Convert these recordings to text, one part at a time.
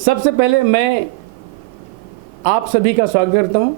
सबसे पहले मैं आप सभी का स्वागत करता हूं।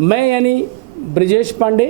मैं यानी Brijesh Pandey,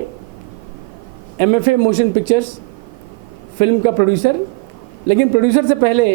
MFA motion pictures film का प्रोड्यूसर, लेकिन प्रोड्यूसर से पहले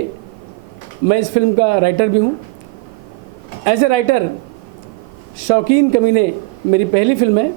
मैं इस फिल्म का राइटर भी हूं। एज ए राइटर शौकीन कमीने मेरी पहली फिल्म है,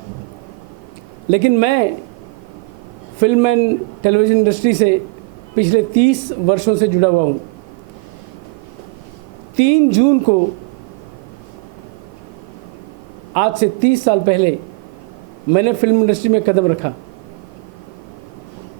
लेकिन मैं फिल्म एंड टेलीविज़न इंडस्ट्री से पिछले 30 वर्षों से जुड़ा हुआ हूँ। 3 जून को आज से 30 साल पहले मैंने फिल्म इंडस्ट्री में कदम रखा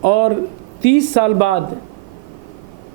और 30 साल बाद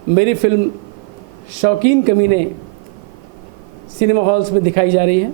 मेरी फिल्म शौकीन कमीने सिनेमा हॉल्स में दिखाई जा रही है।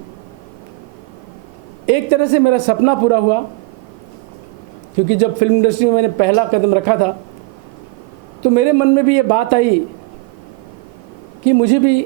एक तरह से मेरा सपना पूरा हुआ, क्योंकि जब फिल्म इंडस्ट्री में मैंने पहला कदम रखा था तो मेरे मन में भी ये बात आई कि मुझे भी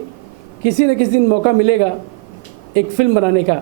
किसी न किसी दिन मौका मिलेगा एक फ़िल्म बनाने का,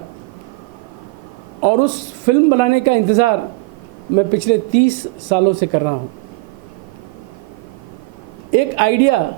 और उस फिल्म बनाने का इंतज़ार मैं पिछले 30 सालों से कर रहा हूँ। एक आइडिया,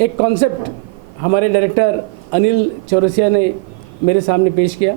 एक कॉन्सेप्ट हमारे डायरेक्टर अनिल चौरसिया ने मेरे सामने पेश किया।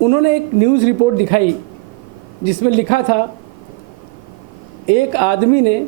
उन्होंने एक न्यूज़ रिपोर्ट दिखाई जिसमें लिखा था, एक आदमी ने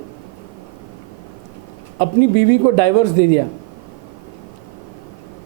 अपनी बीवी को डाइवोर्स दे दिया,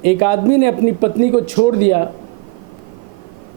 एक आदमी ने अपनी पत्नी को छोड़ दिया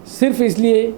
सिर्फ इसलिए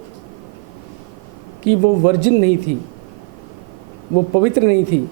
कि वो वर्जिन नहीं थी, वो पवित्र नहीं थी,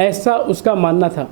ऐसा उसका मानना था।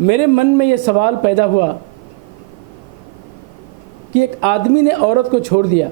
मेरे मन में ये सवाल पैदा हुआ कि एक आदमी ने औरत को छोड़ दिया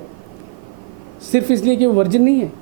सिर्फ इसलिए कि वो वर्जिन नहीं है,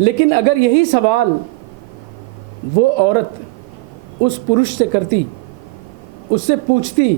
लेकिन अगर यही सवाल वो औरत उस पुरुष से करती, उससे पूछती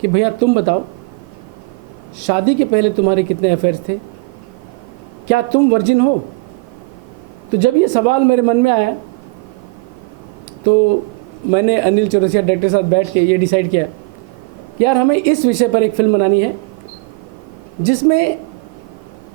कि भैया तुम बताओ, शादी के पहले तुम्हारे कितने अफेयर्स थे, क्या तुम वर्जिन हो? तो जब ये सवाल मेरे मन में आया तो मैंने अनिल चौरसिया डायरेक्टर के साथ बैठ के ये डिसाइड किया कि यार हमें इस विषय पर एक फ़िल्म बनानी है जिसमें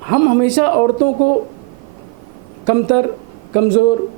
हम हमेशा औरतों को कमतर, कमज़ोर,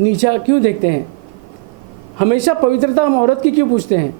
नीचा क्यों देखते हैं? हमेशा पवित्रता हम औरत की क्यों पूछते हैं?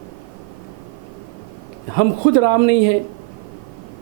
हम खुद राम नहीं है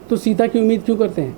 तो सीता की उम्मीद क्यों करते हैं?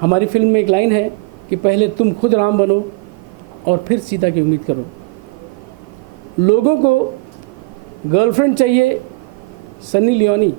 हमारी फिल्म में एक लाइन है कि पहले तुम खुद राम बनो और फिर सीता की उम्मीद करो। लोगों को गर्लफ्रेंड चाहिए सनी लियोनी,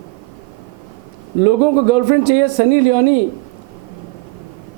लोगों को गर्लफ्रेंड चाहिए सनी लियोनी,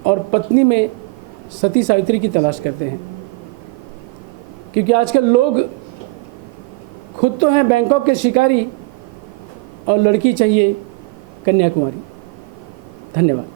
और पत्नी में सती सावित्री की तलाश करते हैं, क्योंकि आजकल लोग खुद तो हैं बैंकॉक के शिकारी और लड़की चाहिए कन्याकुमारी। धन्यवाद।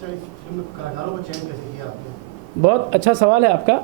कलाकारों का चयन कैसे किया आपने? बहुत अच्छा सवाल है आपका।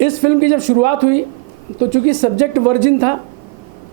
इस फिल्म की जब शुरुआत हुई तो चूँकि सब्जेक्ट वर्जिन था,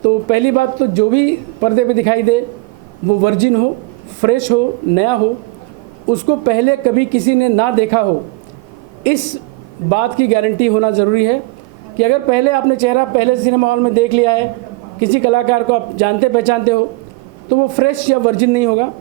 तो पहली बात तो जो भी पर्दे पे दिखाई दे वो वर्जिन हो, फ्रेश हो, नया हो, उसको पहले कभी किसी ने ना देखा हो, इस बात की गारंटी होना ज़रूरी है कि अगर पहले आपने चेहरा पहले सिनेमा हॉल में देख लिया है, किसी कलाकार को आप जानते पहचानते हो, तो वो फ्रेश या वर्जिन नहीं होगा।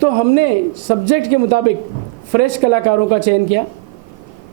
तो हमने सब्जेक्ट के मुताबिक फ्रेश कलाकारों का चयन किया।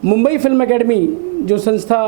मुंबई फिल्म एकेडमी जो संस्था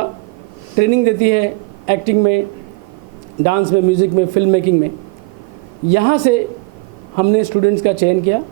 ट्रेनिंग देती है एक्टिंग में, डांस में, म्यूज़िक में, फिल्म मेकिंग में, यहाँ से हमने स्टूडेंट्स का चयन किया,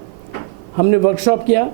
हमने वर्कशॉप किया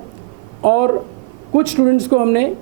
और कुछ स्टूडेंट्स को हमने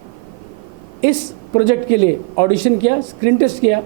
इस प्रोजेक्ट के लिए ऑडिशन किया, स्क्रीन टेस्ट किया,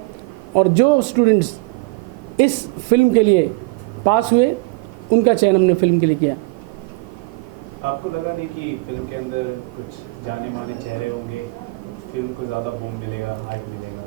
और जो स्टूडेंट्स इस फिल्म के लिए पास हुए उनका चयन हमने फिल्म के लिए किया। आपको लगा नहीं कि फिल्म के अंदर कुछ जाने माने चेहरे होंगे, फिल्म को ज़्यादा बूम मिलेगा, हाइप मिलेगा?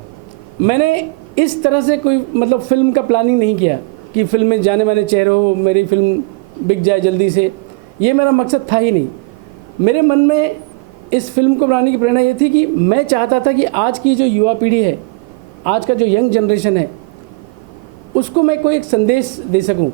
मैंने इस तरह से कोई फिल्म का प्लानिंग नहीं किया कि फिल्म में जाने माने चेहरे हो, मेरी फिल्म बिक जाए जल्दी से, ये मेरा मकसद था ही नहीं। मेरे मन में इस फिल्म को बनाने की प्रेरणा ये थी कि मैं चाहता था कि आज की जो युवा पीढ़ी है, आज का जो यंग जनरेशन है, उसको मैं कोई एक संदेश दे सकूं।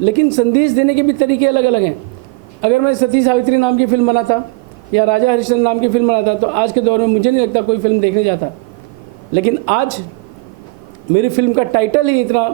लेकिन संदेश देने के भी तरीके अलग अलग हैं। अगर मैं सती सावित्री नाम की फ़िल्म बनाता या राजा हरिश्चंद्र नाम की फ़िल्म बनाता तो आज के दौर में मुझे नहीं लगता कोई फिल्म देखने जाता। लेकिन आज मेरी फिल्म का टाइटल ही इतना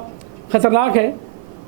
ख़तरनाक है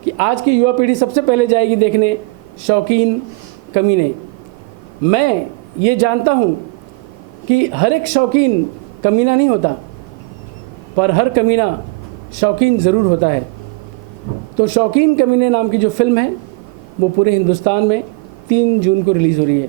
कि आज की युवा पीढ़ी सबसे पहले जाएगी देखने शौकीन कमीने। मैं ये जानता हूँ कि हर एक शौकीन कमीना नहीं होता, पर हर कमीना शौकीन ज़रूर होता है। तो शौकीन कमीने नाम की जो फिल्म है वो पूरे हिंदुस्तान में 3 जून को रिलीज़ हो रही है।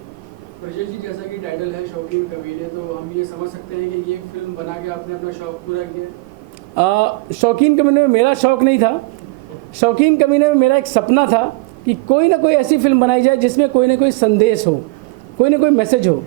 ब्रजेश जी, जैसा कि टाइटल है शौकीन कमीने, तो हम ये समझ सकते हैं कि ये फिल्म बना के आपने अपना शौक पूरा किया? शौकीन कमीने में मेरा शौक़ नहीं था। शौकीन कमीने में मेरा एक सपना था कि कोई ना कोई ऐसी फिल्म बनाई जाए जिसमें कोई ना कोई संदेश हो, कोई ना कोई मैसेज हो।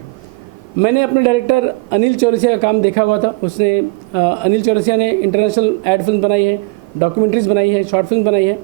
मैंने अपने डायरेक्टर अनिल चौरसिया का काम देखा हुआ था। उसने अनिल चौरसिया ने इंटरनेशनल एड फिल्म बनाई है, डॉक्यूमेंट्रीज़ बनाई है, शॉर्ट फिल्म बनाई है।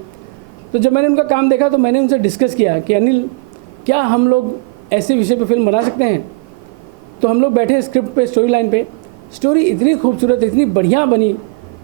तो जब मैंने उनका काम देखा तो मैंने उनसे डिस्कस किया कि अनिल, क्या हम लोग ऐसे विषय पे फिल्म बना सकते हैं? तो हम लोग बैठे स्क्रिप्ट पे, स्टोरी लाइन पे। स्टोरी इतनी खूबसूरत, इतनी बढ़िया बनी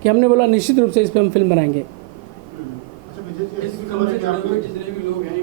कि हमने बोला निश्चित रूप से इस पर हम फिल्म बनाएंगे। अच्छा विजय जी, इस फिल्म से जुड़े हुए जितने भी लोग हैं,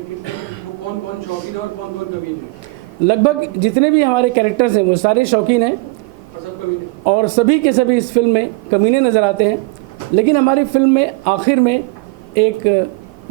वो कौन कौन शौकीन है और कौन कौन कमीने हैं? लगभग जितने भी हमारे कैरेक्टर्स हैं वो सारे शौकीन हैं और सब कमीने? और सभी के सभी इस फिल्म में कमीने नज़र आते हैं। लेकिन हमारी फिल्म में आखिर में एक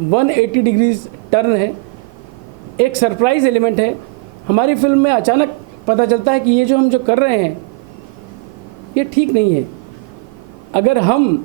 180 डिग्रीज टर्न है, एक सरप्राइज़ एलिमेंट है। हमारी फिल्म में अचानक पता चलता है कि ये जो हम जो कर रहे हैं ये ठीक नहीं है। अगर हम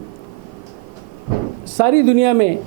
सारी दुनिया में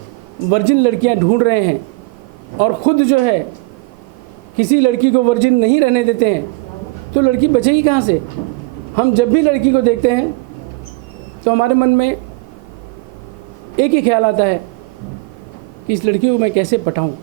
वर्जिन लड़कियां ढूंढ रहे हैं और ख़ुद जो है किसी लड़की को वर्जिन नहीं रहने देते हैं तो लड़की बचेगी कहाँ से? हम जब भी लड़की को देखते हैं तो हमारे मन में एक ही ख्याल आता है कि इस लड़की को मैं कैसे पटाऊँ।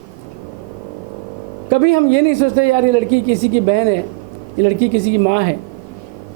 कभी हम ये नहीं सोचते यार ये लड़की किसी की बहन है, ये लड़की किसी की माँ है।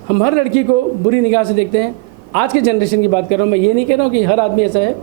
हम हर लड़की को बुरी निगाह से देखते हैं। आज के जनरेशन की बात कर रहा हूँ मैं, ये नहीं कह रहा हूँ कि हर आदमी ऐसा है।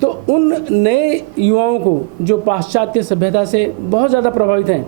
तो उन नए युवाओं को जो पाश्चात्य सभ्यता से बहुत ज़्यादा प्रभावित हैं,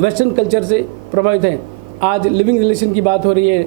वेस्टर्न कल्चर से प्रभावित हैं, आज लिविंग रिलेशन की बात हो रही है।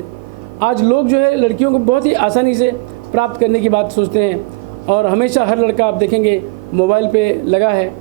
आज लोग जो है लड़कियों को बहुत ही आसानी से प्राप्त करने की बात सोचते हैं और हमेशा हर लड़का आप देखेंगे मोबाइल पे लगा है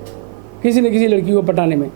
किसी न किसी लड़की को पटाने में।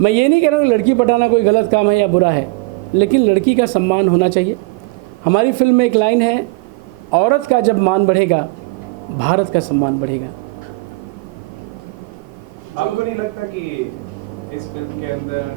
मैं ये नहीं कह रहा हूँ कि लड़की पटाना कोई गलत काम है या बुरा है, लेकिन लड़की का सम्मान होना चाहिए। हमारी फिल्म में एक लाइन है, औरत का जब मान बढ़ेगा भारत का सम्मान बढ़ेगा। आपको नहीं लगता कि इस फिल्म के अंदर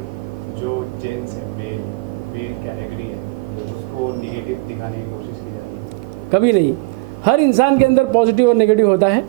जो जेंट्स है, मेल कैटेगरी है, उसको नेगेटिव दिखाने की कोशिश की जा रही है? कभी नहीं। हर इंसान के अंदर पॉजिटिव और नेगेटिव होता है।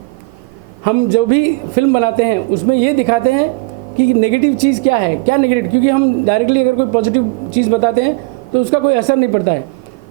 हम जो भी फिल्म बनाते हैं उसमें ये दिखाते हैं कि नेगेटिव चीज़ क्या है, क्या नेगेटिव, क्योंकि हम डायरेक्टली अगर कोई पॉजिटिव चीज़ बताते हैं तो उसका कोई असर नहीं पड़ता है।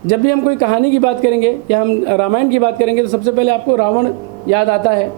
जब भी हम कोई कहानी की बात करेंगे या हम रामायण की बात करेंगे तो सबसे पहले आपको रावण याद आता है।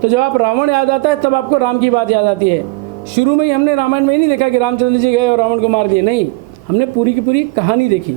तो जब आप रावण याद आता है तब आपको राम की बात याद आती है। शुरू में ही हमने रामायण में ही नहीं देखा कि रामचंद्र जी गए और रावण को मार दिए, नहीं, हमने पूरी की पूरी कहानी देखी।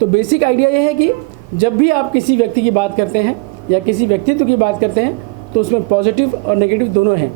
तो बेसिक आइडिया ये है कि जब भी आप किसी व्यक्ति की बात करते हैं या किसी व्यक्तित्व की बात करते हैं तो उसमें पॉजिटिव और नेगेटिव दोनों हैं।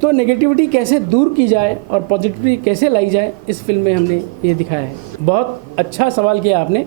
तो नेगेटिविटी कैसे दूर की जाए और पॉजिटिविटी कैसे लाई जाए, इस फिल्म में हमने ये दिखाया है। बहुत अच्छा सवाल किया आपने।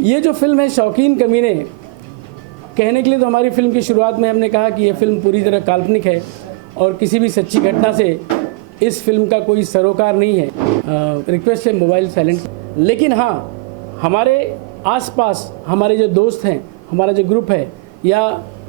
ये जो फिल्म है शौकीन कमीने, कहने के लिए तो हमारी फिल्म की शुरुआत में हमने कहा कि ये फिल्म पूरी तरह काल्पनिक है और किसी भी सच्ची घटना से इस फिल्म का कोई सरोकार नहीं है। रिक्वेस्ट है मोबाइल साइलेंट। लेकिन हाँ, हमारे आसपास हमारे जो दोस्त हैं, हमारा जो ग्रुप है या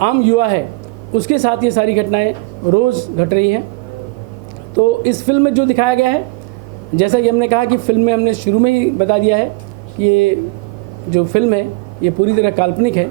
आम युवा है, उसके साथ ये सारी घटनाएं रोज़ घट रही हैं। तो इस फिल्म में जो दिखाया गया है, जैसा कि हमने कहा कि फिल्म में हमने शुरू में ही बता दिया है कि ये जो फिल्म है ये पूरी तरह काल्पनिक है,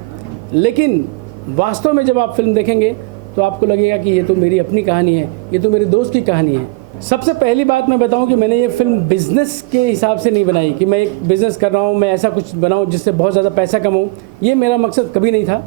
लेकिन वास्तव में जब आप फिल्म देखेंगे तो आपको लगेगा कि ये तो मेरी अपनी कहानी है, ये तो मेरे दोस्त की कहानी है। सबसे पहली बात मैं बताऊं कि मैंने ये फिल्म बिज़नेस के हिसाब से नहीं बनाई कि मैं एक बिज़नेस कर रहा हूं, मैं ऐसा कुछ बनाऊं जिससे बहुत ज़्यादा पैसा कमाऊं। ये मेरा मकसद कभी नहीं था।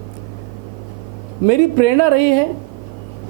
मेरी प्रेरणा रही है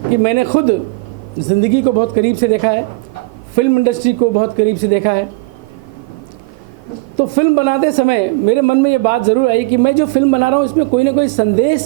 कि मैंने खुद ज़िंदगी को बहुत करीब से देखा है, फिल्म इंडस्ट्री को बहुत करीब से देखा है। तो फिल्म बनाते समय मेरे मन में ये बात ज़रूर आई कि मैं जो फिल्म बना रहा हूँ इसमें कोई ना कोई संदेश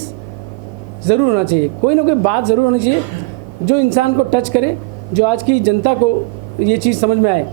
ज़रूर होना चाहिए, कोई ना कोई बात ज़रूर होनी चाहिए जो इंसान को टच करे, जो आज की जनता को ये चीज़ समझ में आए।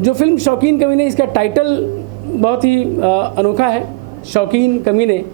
जो फिल्म शौकीन कमीने, इसका टाइटल बहुत ही अनोखा है, शौकीन कमीने।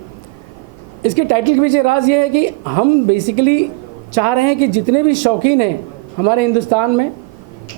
इसके टाइटल के पीछे राज ये है कि हम बेसिकली चाह रहे हैं कि जितने भी शौकीन हैं हमारे हिंदुस्तान में,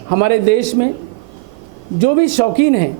हमारे देश में, जो भी शौकीन हैं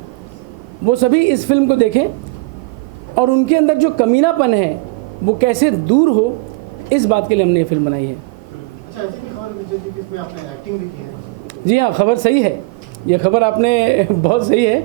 वो सभी इस फिल्म को देखें और उनके अंदर जो कमीनापन है वो कैसे दूर हो, इस बात के लिए हमने ये फिल्म बनाई है। अच्छा, ऐसी भी खबर विजय जी कि इसमें आपने एक्टिंग भी की है? जी हाँ, खबर सही है, ये खबर आपने बहुत सही है।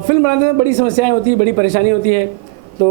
फिल्म बनाने में बड़ी समस्याएं होती है, बड़ी परेशानी होती है। तो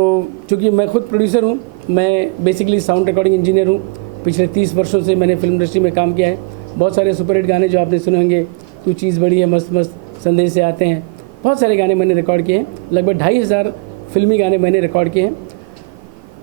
चूँकि मैं खुद प्रोड्यूसर हूँ, मैं बेसिकली साउंड रिकॉर्डिंग इंजीनियर हूँ। पिछले 30 वर्षों से मैंने फिल्म इंडस्ट्री में काम किया है। बहुत सारे सुपरहिट गाने जो आपने सुने होंगे, तू चीज़ बड़ी है, मस्त मस्त संदेश से आते हैं, बहुत सारे गाने मैंने रिकॉर्ड किए हैं। लगभग 2500 फिल्मी गाने मैंने रिकॉर्ड किए हैं।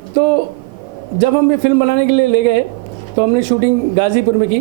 तो जब हम ये फिल्म बनाने के लिए ले गए तो हमने शूटिंग गाज़ीपुर में की,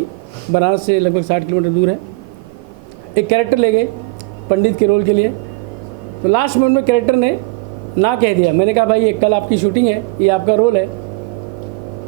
बनारस से लगभग 60 किलोमीटर दूर है। एक कैरेक्टर ले गए पंडित के रोल के लिए, तो लास्ट मोमेंट में कैरेक्टर ने ना कह दिया। मैंने कहा भाई ये कल आपकी शूटिंग है, ये आपका रोल है।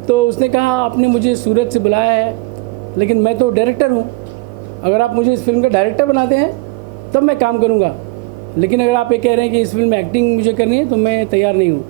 तो उसने कहा आपने मुझे सूरत से बुलाया है, लेकिन मैं तो डायरेक्टर हूँ, अगर आप मुझे इस फिल्म का डायरेक्टर बनाते हैं तब मैं काम करूँगा, लेकिन अगर आप ये कह रहे हैं कि इस फिल्म में एक्टिंग मुझे करनी है तो मैं तैयार नहीं हूँ।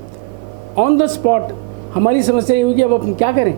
ऑन द स्पॉट हमारी समस्या ये हुई कि अब हम क्या करें,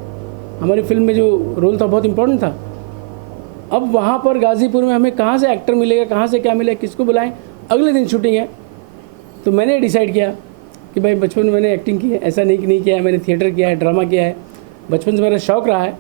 हमारी फिल्म में जो रोल था बहुत इंपॉर्टेंट था। अब वहाँ पर गाज़ीपुर में हमें कहाँ से एक्टर मिलेगा, कहाँ से क्या मिलेगा, किसको बुलाएं। अगले दिन शूटिंग है। तो मैंने डिसाइड किया कि भाई बचपन में मैंने एक्टिंग की है, ऐसा नहीं किया है, मैंने थिएटर किया है, ड्रामा किया है, बचपन से मेरा शौक़ रहा है।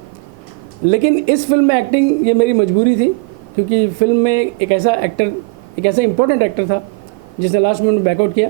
लेकिन इस फिल्म में एक्टिंग ये मेरी मजबूरी थी, क्योंकि फिल्म में एक ऐसा एक्टर, एक ऐसा इंपॉर्टेंट एक्टर था जिसने लास्ट मोमेंट बैकआउट किया।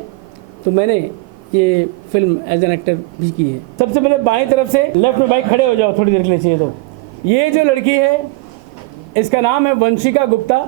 तो मैंने ये फिल्म एज एन एक्टर भी की है। सबसे पहले बाएं तरफ से, लेफ्ट में भाई खड़े हो जाओ थोड़ी देर के लिए चाहिए तो। ये जो लड़की है इसका नाम है Vanshika Gupta.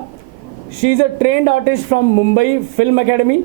She is a trend artist from Mumbai film academy.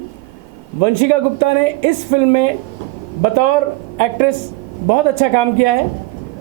Vanshika Gupta ने इस फिल्म में बतौर एक्ट्रेस बहुत अच्छा काम किया है,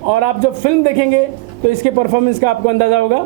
और आप जब फिल्म देखेंगे तो इसके परफॉर्मेंस का आपको अंदाज़ा होगा।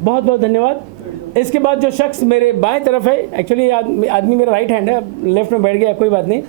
बहुत बहुत धन्यवाद। इसके बाद जो शख्स मेरे बाएं तरफ है, एक्चुअली आदमी मेरा राइट हैंड है, लेफ्ट में बैठ गया, कोई बात नहीं।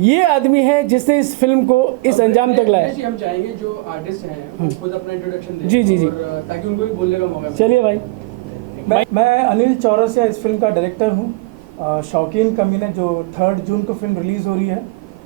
ये आदमी है जिसने इस फिल्म को इस अंजाम तक लाया। हम चाहेंगे जो आर्टिस्ट हैं वो खुद अपना इंट्रोडक्शन दें, जी, और ताकि उनको भी बोलने का मौका मिले। चलिए भाई। मैं अनिल चौरसिया इस फिल्म का डायरेक्टर हूँ। शौकीन कमीने जो 3 जून को फिल्म रिलीज़ हो रही है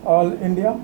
ऑल इंडिया।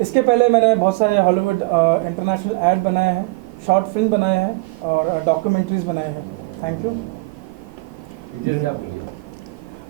इसके पहले मैंने बहुत सारे हॉलीवुड इंटरनेशनल ऐड बनाए हैं, शॉर्ट फिल्म बनाए हैं और डॉक्यूमेंट्रीज बनाए हैं। Thank you.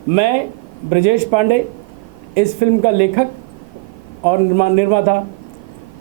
मैं ब्रजेश पांडे, इस फिल्म का लेखक और निर्माता।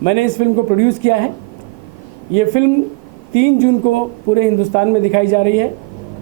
मैंने इस फिल्म को प्रोड्यूस किया है। ये फिल्म 3 जून को पूरे हिंदुस्तान में दिखाई जा रही है।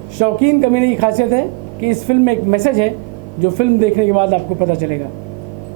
शौकीन कमीने की खासियत है कि इस फिल्म में एक मैसेज है जो फिल्म देखने के बाद आपको पता चलेगा।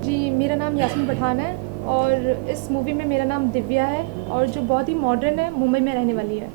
जी, मेरा नाम यास्मीन पठान है और इस मूवी में मेरा नाम दिव्या है, और जो बहुत ही मॉडर्न है, मुंबई में रहने वाली है।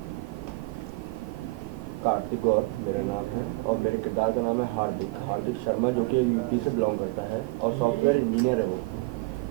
कार्तिक गौर मेरा नाम है और मेरे किरदार का नाम है हार्दिक शर्मा, जो कि यूपी से बिलोंग करता है और सॉफ्टवेयर इंजीनियर है। वो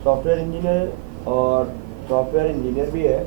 सॉफ्टवेयर इंजीनियर भी है।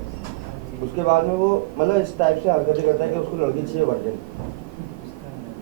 उसके बाद में वो मतलब इस टाइप से हरकतें करता है कि उसको लड़की चाहिए वर्जिन,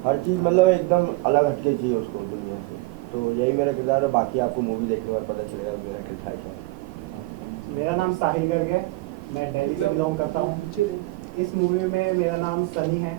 हर चीज़ मतलब एकदम अलग हटके चाहिए उसको दुनिया से। तो यही मेरा किरदार है। बाकी आपको मूवी देखने के बाद पता चलेगा मेरा किरदार क्या है। मेरा नाम साहिल गर्ग है, मैं दिल्ली से बिलोंग करता हूँ। इस मूवी में मेरा नाम सनी है,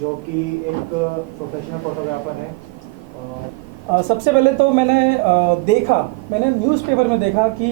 जो कि एक प्रोफेशनल फोटोग्राफर है। सबसे पहले तो मैंने न्यूज़पेपर में देखा कि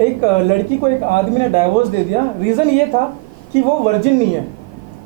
एक लड़की को एक आदमी ने डाइवोर्स दे दिया। रीज़न ये था कि वो वर्जिन नहीं है।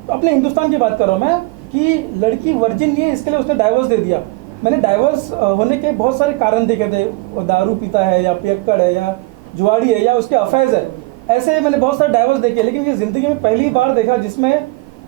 तो अपने हिंदुस्तान की बात कर रहा हूँ मैं, कि लड़की वर्जिन नहीं है, इसके लिए उसने डाइवोर्स दे दिया। मैंने डाइवोर्स होने के बहुत सारे कारण देखे थे। वो दारू पीता है या पियक्कड़ है या जुआड़ी है या उसके अफेयर्स है, ऐसे मैंने बहुत सारे डाइवोर्स देखे। लेकिन ये ज़िंदगी में पहली बार देखा जिसमें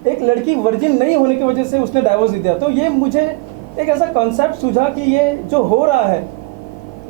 एक लड़की वर्जिन नहीं होने की वजह से उसने डाइवोर्स दे दिया। तो ये मुझे एक ऐसा कॉन्सेप्ट सूझा कि ये जो हो रहा है,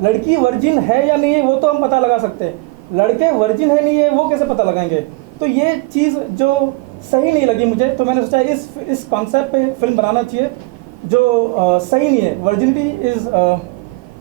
लड़की वर्जिन है या नहीं है वो तो हम पता लगा सकते हैं, लड़के वर्जिन है नहीं है वो कैसे पता लगाएंगे। तो ये चीज़ जो सही नहीं लगी मुझे, तो मैंने सोचा इस कॉन्सेप्ट पे फिल्म बनाना चाहिए जो सही नहीं है। वर्जिनिटी इज़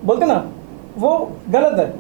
बोलते ना, वो गलत है।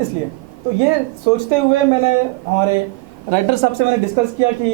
इसलिए तो ये सोचते हुए मैंने हमारे राइटर साहब से मैंने डिस्कस किया कि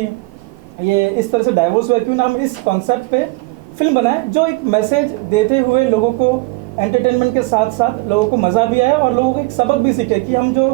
ये इस तरह से डाइवोर्स हुआ, क्यों ना हम इस कॉन्सेप्ट पे फिल्म बनाएं जो एक मैसेज देते हुए लोगों को एंटरटेनमेंट के साथ साथ लोगों को मज़ा भी आए और लोगों को एक सबक भी सीखे कि हम जो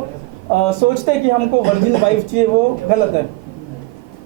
सोचते हैं कि हमको वर्जिन वाइफ चाहिए वो गलत है।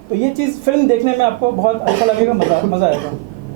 तो ये चीज़ फिल्म देखने में आपको बहुत अच्छा लगेगा, मज़ा आएगा।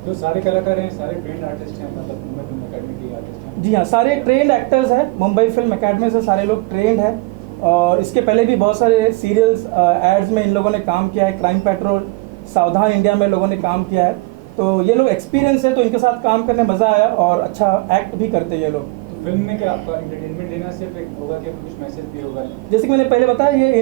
तो सारे कलाकार हैं, सारे ट्रेंड आर्टिस्ट हैं, मतलब मुंबई फिल्म एकेडमी के आर्टिस्ट हैं? जी हाँ, सारे ट्रेंड एक्टर्स हैं। मुंबई फिल्म एकेडमी से सारे लोग ट्रेंड हैं और इसके पहले भी बहुत सारे सीरियल्स एड्स में इन लोगों ने काम किया है। क्राइम पेट्रोल, सावधान इंडिया में लोगों ने काम किया है। तो ये लोग एक्सपीरियंस है, तो इनके साथ काम करने मज़ा आया और अच्छा एक्ट भी करते हैं ये लोग। तो फिल्म में क्या आपका एंटरटेनमेंट देना सिर्फ एक होगा कि कुछ मैसेज भी होगा? जैसे कि मैंने पहले बताया, ये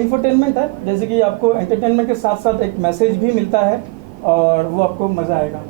इंफोटेनमेंट है। जैसे कि आपको एंटरटेनमेंट के साथ साथ एक मैसेज भी मिलता है और वो आपको मज़ा आएगा।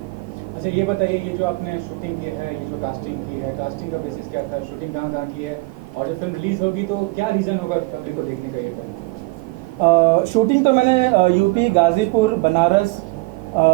अच्छा ये बताइए, ये जो आपने शूटिंग की है, ये जो कास्टिंग की है, कास्टिंग का बेसिस क्या था, शूटिंग कहाँ कहाँ की है, और जब फिल्म रिलीज होगी तो क्या रीज़न होगा पब्लिक को देखने का ये फिल्म? शूटिंग तो मैंने यूपी, गाज़ीपुर, बनारस,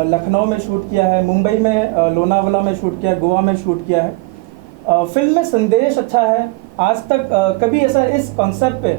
लखनऊ में शूट किया है, मुंबई में लोनावाला में शूट किया है, गोवा में शूट किया है। फिल्म में संदेश अच्छा है। आज तक कभी ऐसा इस कॉन्सेप्ट पे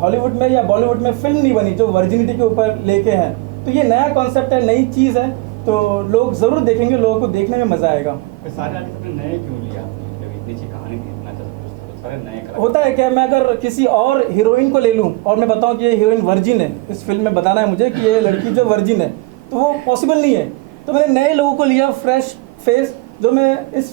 हॉलीवुड में या बॉलीवुड में फिल्म नहीं बनी जो वर्जिनिटी के ऊपर लेके हैं। तो ये नया कॉन्सेप्ट है, नई चीज़ है, तो लोग ज़रूर देखेंगे, लोगों को देखने में मज़ा आएगा। फिर सारे आर्टिस्ट अपने नए क्यों लिया आपने? जब इतनी अच्छी कहानी थी, इतना अच्छा तो सारे नए कलाकार। होता है क्या, मैं अगर किसी और हीरोइन को ले लूँ और मैं बताऊँ कि ये हीरोइन वर्जिन है, इस फिल्म में बताना है मुझे कि ये लड़की जो वर्जिन है, तो वो पॉसिबल नहीं है। तो मैंने नए लोगों को लिया, फ्रेश फेस, जो मैं इस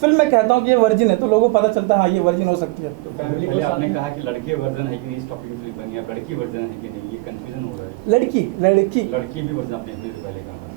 फिल्म में कहता हूँ कि ये वर्जिन है, तो लोगों को पता चलता है हाँ ये वर्जिन हो सकती है। तो फैमिली को आपने कहा कि लड़के वर्जन है कि नहीं, इस टॉपिक पे बनी है, लड़की वर्जन है कि नहीं, ये कंफ्यूजन हो रहा है। लड़की भी वर्जन आपने इसमें पहले कहा था।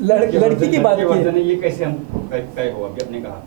लड़की की बात की वर्जन है। है, ये कैसे हम तय हो? अभी आपने कहा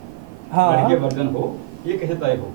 हाँ। लड़के वर्जन हो, ये कैसे तय हो?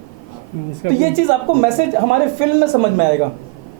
तो ये चीज़ आपको मैसेज हमारे फिल्म में समझ में आएगा,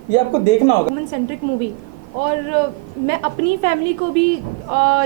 ये आपको देखना होगा। वुमन सेंट्रिक मूवी, और मैं अपनी फैमिली को भी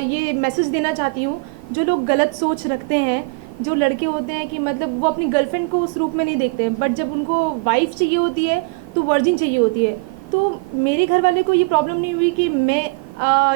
ये मैसेज देना चाहती हूँ, जो लोग गलत सोच रखते हैं, जो लड़के होते हैं कि मतलब वो अपनी गर्लफ्रेंड को उस रूप में नहीं देखते हैं, बट जब उनको वाइफ चाहिए होती है तो वर्जिन चाहिए होती है। तो मेरे घर वाले को ये प्रॉब्लम नहीं हुई कि मैं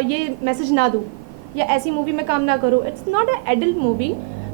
ये मैसेज ना दूँ या ऐसी मूवी में काम ना करूँ। It's not a adult movie,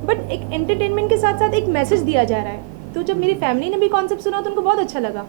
but एक एंटरटेनमेंट के साथ साथ एक मैसेज दिया जा रहा है। तो जब मेरी फैमिली ने भी कॉन्सेप्ट सुना तो उनको बहुत अच्छा लगा।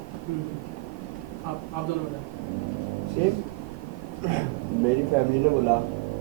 आप दोनों बताएं। सेम मेरी फैमिली ने बोला,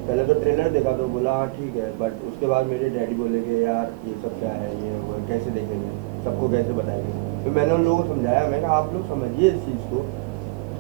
पहले तो ट्रेलर देखा तो बोला हाँ ठीक है, बट उसके बाद मेरे डैडी बोले कि यार ये सब क्या है, ये वो कैसे देखेंगे, सबको कैसे बताएंगे। तो मैंने उन लोगों को समझाया, मैं कहा आप लोग समझिए इस चीज़ को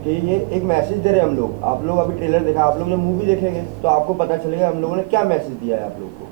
कि ये एक मैसेज दे रहे हैं हम लोग। आप लोग अभी ट्रेलर देखा, आप लोग जब मूवी देखेंगे तो आपको पता चलेगा हम लोगों ने क्या मैसेज दिया है आप लोग को।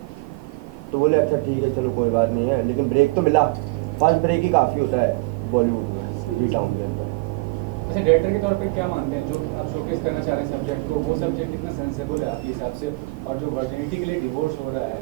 तो बोले अच्छा ठीक है चलो कोई बात नहीं है, लेकिन ब्रेक तो मिला। फर्स्ट ब्रेक ही काफ़ी होता है बॉलीवुड में, बी टाउन के अंदर। अच्छा, डायरेक्टर के तौर पे क्या मानते हैं, जो आप शोकेस करना चाह रहे हैं सब्जेक्ट को, वो सब्जेक्ट कितना सेंसेबल है आपके हिसाब से? और जो वर्जिनिटी के लिए डिवोर्स हो रहा है,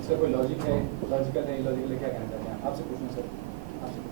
इसका कोई लॉजिक है, लॉजिकल है, इलॉजिकल है, क्या कहना चाहते हैं? आपसे पूछना सर,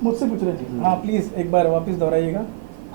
मुझसे पूछ रहे थे? हाँ प्लीज़ एक बार वापस दोहराइएगा।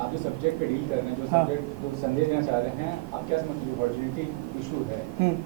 आप जो सब्जेक्ट पे डील कर रहे हैं, जो हाँ। सब्जेक्ट जो संदेश देना चाह रहे हैं, आप क्या समझते हैं वर्जिनिटी इशू है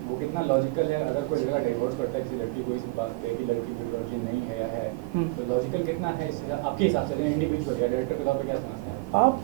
वो कितना लॉजिकल है? अगर कोई जगह डिवोर्स करता है किसी लड़की को इस बात पे कि लड़की भी वर्जिन नहीं है या है, तो लॉजिकल कितना है आपके हिसाब से, इंडिविजुअल या डायरेक्टर के तौर पे क्या समझते हैं आप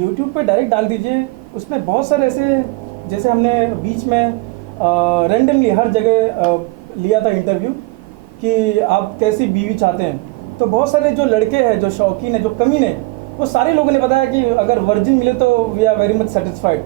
यूट्यूब पे डायरेक्ट डाल दीजिए, उसमें बहुत सारे ऐसे, जैसे हमने बीच में रैंडमली हर जगह लिया था इंटरव्यू कि आप कैसी बीवी चाहते हैं, तो बहुत सारे जो लड़के हैं, जो शौकीन है, जो कमीने हैं, वो सारे लोगों ने बताया कि अगर वर्जिन मिले तो we are very much satisfied.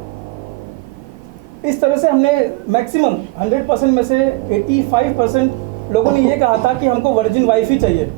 इस तरह से हमने मैक्सिमम 100% में से 85% लोगों ने ये कहा था कि हमको वर्जिन वाइफ ही चाहिए।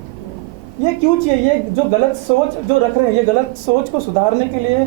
ये क्यों चाहिए? ये जो गलत सोच जो रख रहे हैं, ये गलत सोच को सुधारने के लिए,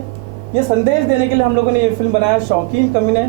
ये संदेश देने के लिए हम लोगों ने ये फिल्म बनाया। शौकीन कमीने,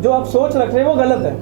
जो आप सोच रख रहे हैं वो गलत है।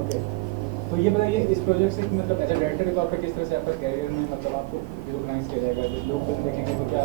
ओके, तो ये बताइए इस प्रोजेक्ट से मतलब एज ए डायरेक्टर के तौर पे किस तरह से आपका कैरियर में मतलब आपको रिकॉग्नाइज किया जाएगा? जब लोग फिल्म देखेंगे तो क्या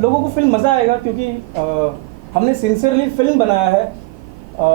लोगों को फिल्म मज़ा आएगा, क्योंकि हमने सिंसियरली फिल्म बनाया है।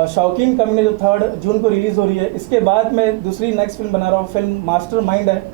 शौकीन कमीने जो 3 जून को रिलीज़ हो रही है, इसके बाद मैं दूसरी नेक्स्ट फिल्म बना रहा हूँ, फिल्म मास्टरमाइंड है।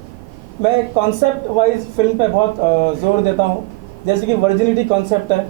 मैं कॉन्सेप्ट वाइज फिल्म पे बहुत जोर देता हूँ, जैसे कि वर्जिनिटी कॉन्सेप्ट है,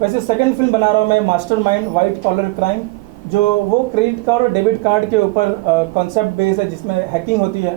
वैसे सेकंड फिल्म बना रहा हूँ मैं मास्टरमाइंड वाइट कॉलर क्राइम, जो वो क्रेडिट कार्ड और डेबिट कार्ड के ऊपर कॉन्सेप्ट बेस है, जिसमें हैकिंग होती है।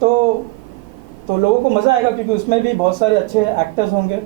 तो लोगों को मज़ा आएगा, क्योंकि उसमें भी बहुत सारे अच्छे एक्टर्स होंगे।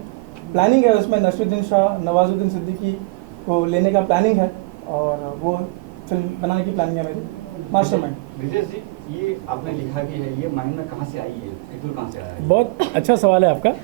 प्लानिंग है उसमें नसरुद्दीन शाह, नवाजुद्दीन सिद्दीकी को लेने का प्लानिंग है, और वो फिल्म बनाने की प्लानिंग है मेरी मास्टरमाइंड। विजय जी, ये आपने लिखा कि है, ये माइंड में कहाँ से आई है, बिल्कुल कहाँ से आया है? बहुत अच्छा सवाल है आपका।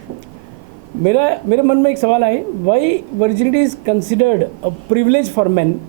मेरे मन में एक सवाल आए, why virginity is considered a privilege for men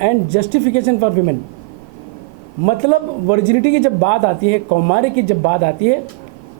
and justification for women. मतलब वर्जिनिटी की जब बात आती है, कौमार्य की जब बात आती है,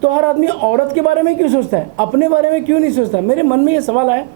तो हर आदमी औरत के बारे में क्यों सोचता है, अपने बारे में क्यों नहीं सोचता? मेरे मन में ये सवाल आया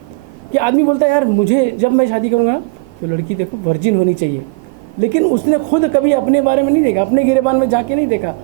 कि आदमी बोलता है यार मुझे जब मैं शादी करूँगा तो लड़की देखो वर्जिन होनी चाहिए, लेकिन उसने खुद कभी अपने बारे में नहीं देखा, अपने गिरेबान में जाके नहीं देखा।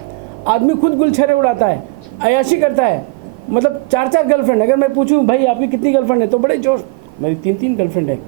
आदमी खुद गुलछरे उड़ाता है, अयाशी करता है, मतलब 4-4 गर्लफ्रेंड। अगर मैं पूछूं भाई आपकी कितनी गर्लफ्रेंड है, तो बड़े जोश, मेरी 3-3 गर्लफ्रेंड है।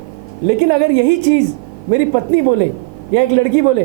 लेकिन अगर यही चीज़ मेरी पत्नी बोले या एक लड़की बोले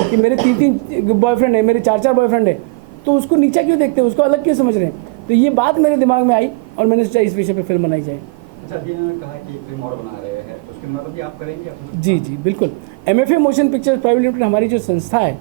कि मेरे 3-3 बॉयफ्रेंड है, मेरे 4-4 बॉयफ्रेंड है, तो उसको नीचा क्यों देखते हैं, उसको अलग क्यों समझ रहे हैं? तो ये बात मेरे दिमाग में आई और मैंने सोचा इस विषय पर फिल्म बनाई जाए। अच्छा, अभी इन्होंने कहा कि एक फिल्म और बना रहे हैं, तो उसके मतलब भी आप करेंगे अपना? जी जी बिल्कुल। MFA motion pictures private limited हमारी जो संस्था है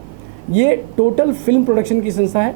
ये टोटल फिल्म प्रोडक्शन की संस्था है।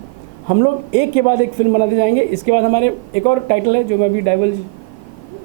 हम लोग एक के बाद एक फिल्म बनाते जाएंगे। इसके बाद हमारे एक और टाइटल है जो मैं अभी डाइवल्ज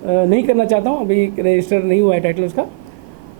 नहीं करना चाहता हूँ, अभी रजिस्टर नहीं हुआ है टाइटल उसका।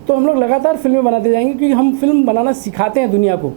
तो हम लोग लगातार फिल्में बनाते जाएंगे क्योंकि हम फिल्म बनाना सिखाते हैं दुनिया को।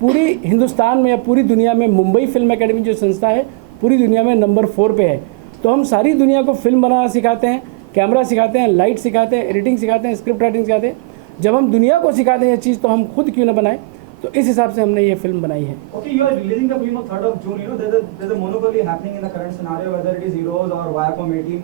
पूरी हिंदुस्तान में या पूरी दुनिया में मुंबई फिल्म एकेडमी जो संस्था है पूरी दुनिया में नंबर 4 पे है। तो हम सारी दुनिया को फिल्म बनाना सिखाते हैं, कैमरा सिखाते हैं, लाइट सिखाते हैं, एडिटिंग सिखाते हैं, स्क्रिप्ट राइटिंग सिखाते हैं। जब हम दुनिया को सिखाते हैं ये चीज़ तो हम खुद क्यों ना बनाएं। तो इस हिसाब से हमने ये फिल्म बनाई है। Okay, you are releasing the film on 3rd of June. You know, there's a monopoly happening in the current scenario, whether it is Heroes or Viacom 18.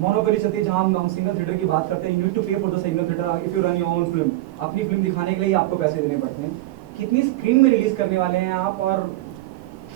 Monopoly चलती है, जहाँ हम सिंगल थिएटर की बात करते हैं, you need to pay for the single theater if you run your own film. अपनी film दिखाने के लिए आपको पैसे देने पड़ते हैं। कितनी स्क्रीन में रिलीज करने वाले हैं आप, और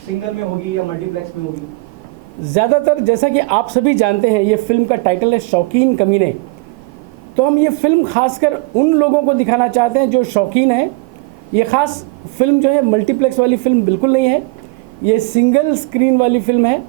सिंगल में होगी या मल्टीप्लेक्स में होगी? ज़्यादातर जैसा कि आप सभी जानते हैं ये फिल्म का टाइटल है शौकीन कमीने। तो हम ये फिल्म खासकर उन लोगों को दिखाना चाहते हैं जो शौकीन हैं। ये ख़ास फिल्म जो है मल्टीप्लेक्स वाली फिल्म बिल्कुल नहीं है, ये सिंगल स्क्रीन वाली फिल्म है।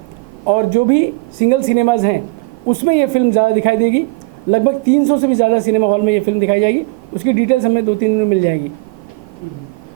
और जो भी सिंगल सिनेमाज़ हैं उसमें ये फिल्म ज़्यादा दिखाई देगी। लगभग 300 से भी ज़्यादा सिनेमा हॉल में ये फिल्म दिखाई जाएगी। उसकी डिटेल्स हमें 2-3 दिन में मिल जाएगी।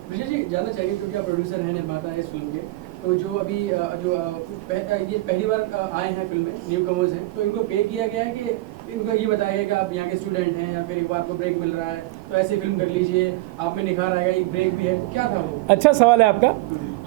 विजय जी, जानना चाहिए क्योंकि आप प्रोड्यूसर हैं, निर्माता हैं इस फिल्म के, तो जो अभी ये पहली बार आए हैं फिल्म में, न्यू कमर्स हैं, तो इनको पे किया गया है कि इनको ये बताया गया कि आप यहाँ के स्टूडेंट हैं या फिर एक बार आपको ब्रेक मिल रहा है तो ऐसी फिल्म कर लीजिए, आप में निखार आएगा, एक ब्रेक भी है, क्या था वो? अच्छा सवाल है आपका।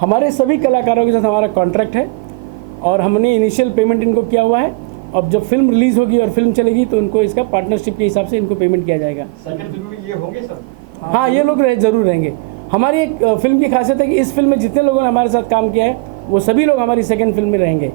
हमारे सभी कलाकारों के साथ हमारा कॉन्ट्रैक्ट है और हमने इनिशियल पेमेंट इनको किया हुआ है। अब जब फिल्म रिलीज़ होगी और फिल्म चलेगी तो उनको इसका पार्टनरशिप के हिसाब से इनको पेमेंट किया जाएगा। सेकंड फिल्म में ये होंगे सब? हाँ, ये लोग ज़रूर रहेंगे। हमारी एक फिल्म की खासियत है कि इस फिल्म में जितने लोगों ने हमारे साथ काम किया है वो सभी लोग हमारी सेकंड फिल्म में रहेंगे।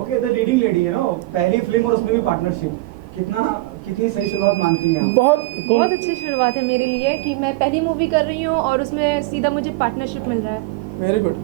ओके, द लीडिंग लेडी है ना, पहली फिल्म और उसमें भी पार्टनरशिप, कितनी सही शुरुआत मानती हैं? बहुत अच्छी शुरुआत है मेरे लिए कि मैं पहली मूवी कर रही हूँ और उसमें सीधा मुझे पार्टनरशिप मिल रहा है। Very good.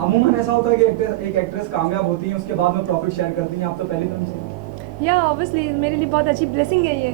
अमूमन ऐसा होता है कि एक एक्ट्रेस कामयाब होती है उसके बाद में प्रॉफिट शेयर करती हैं, आप तो पहली फिल्म से। या ऑब्वियसली मेरे लिए बहुत अच्छी ब्लेसिंग है ये।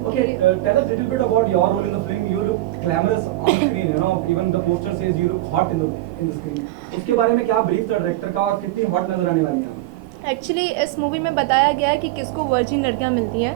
Okay, tell us a little bit about your role in the film. You look glamorous on screen, you know. Even the poster says you look hot in the screen. उसके बारे में क्या ब्रीफ था director का और कितनी hot नजर आने वाली हैं? एक्चुअली इस मूवी में बताया गया है कि किसको वर्जिन लड़कियां मिलती हैं,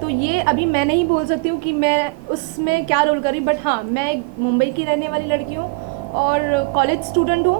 तो ये अभी मैं नहीं बोल सकती हूँ कि मैं उसमें क्या रोल करी, बट हाँ मैं एक मुंबई की रहने वाली लड़की हूँ और कॉलेज स्टूडेंट हूँ।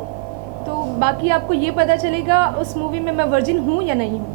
तो बाकी आपको ये पता चलेगा उस मूवी में मैं वर्जिन हूँ या नहीं हूँ।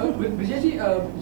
विजय जी,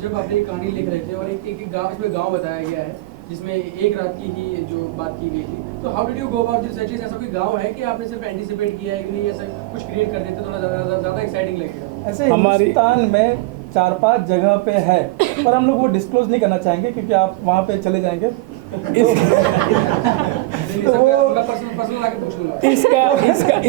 जब आप एक कहानी लिख रहे थे और एक गाँव, इसमें गाँव बताया गया है जिसमें एक रात की ही जो बात की गई थी, तो how did you go about this? ऐसा कोई गाँव है कि आपने सिर्फ एंटिसिपेट किया है कि नहीं, ऐसा कुछ क्रिएट कर देते थोड़ा ज़्यादा एक्साइटिंग लगेगा? ऐसे हिंदुस्तान में 4-5 जगह पे है पर हम लोग वो डिस्क्लोज नहीं करना चाहेंगे क्योंकि आप वहाँ पे चले जाएंगे।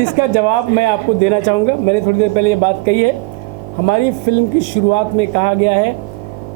इसका जवाब मैं आपको देना चाहूँगा। मैंने थोड़ी देर पहले ये बात कही है। हमारी फिल्म की शुरुआत में कहा गया है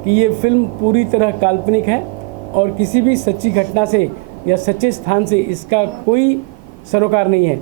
कि ये फिल्म पूरी तरह काल्पनिक है और किसी भी सच्ची घटना से या सच्चे स्थान से इसका कोई सरोकार नहीं है।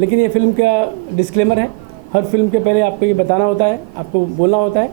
लेकिन ये फिल्म का डिस्क्लेमर है, हर फिल्म के पहले आपको ये बताना होता है, आपको बोलना होता है।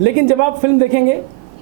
लेकिन जब आप फिल्म देखेंगे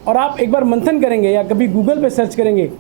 और आप एक बार मंथन करेंगे या कभी गूगल पे सर्च करेंगे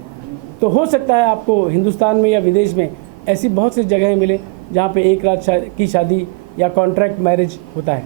तो हो सकता है आपको हिंदुस्तान में या विदेश में ऐसी बहुत सी जगहें मिले जहाँ पे एक रात की शादी या कॉन्ट्रैक्ट मैरिज होता है।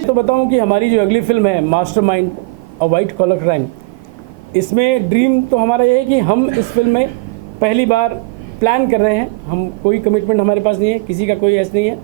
तो बताऊं कि हमारी जो अगली फिल्म है मास्टरमाइंड और वाइट कॉलर क्राइम, इसमें ड्रीम तो हमारा ये है कि हम इस फिल्म में पहली बार प्लान कर रहे हैं। हम कोई कमिटमेंट हमारे पास नहीं है, किसी का कोई ऐसा नहीं है।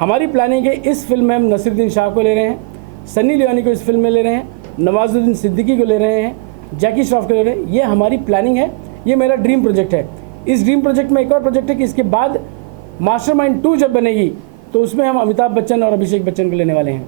हमारी प्लानिंग है इस फिल्म में हम नसीरुद्दीन शाह को ले रहे हैं, सन्नी लियोनी को इस फिल्म में ले रहे हैं, नवाजुद्दीन सिद्दीकी को ले रहे हैं, जैकी श्रॉफ को ले रहे हैं। ये हमारी प्लानिंग है, ये मेरा ड्रीम प्रोजेक्ट है। इस ड्रीम प्रोजेक्ट में एक और प्रोजेक्ट है कि इसके बाद मास्टरमाइंड 2 जब बनेगी तो उसमें हम अमिताभ बच्चन और अभिषेक बच्चन को लेने वाले हैं।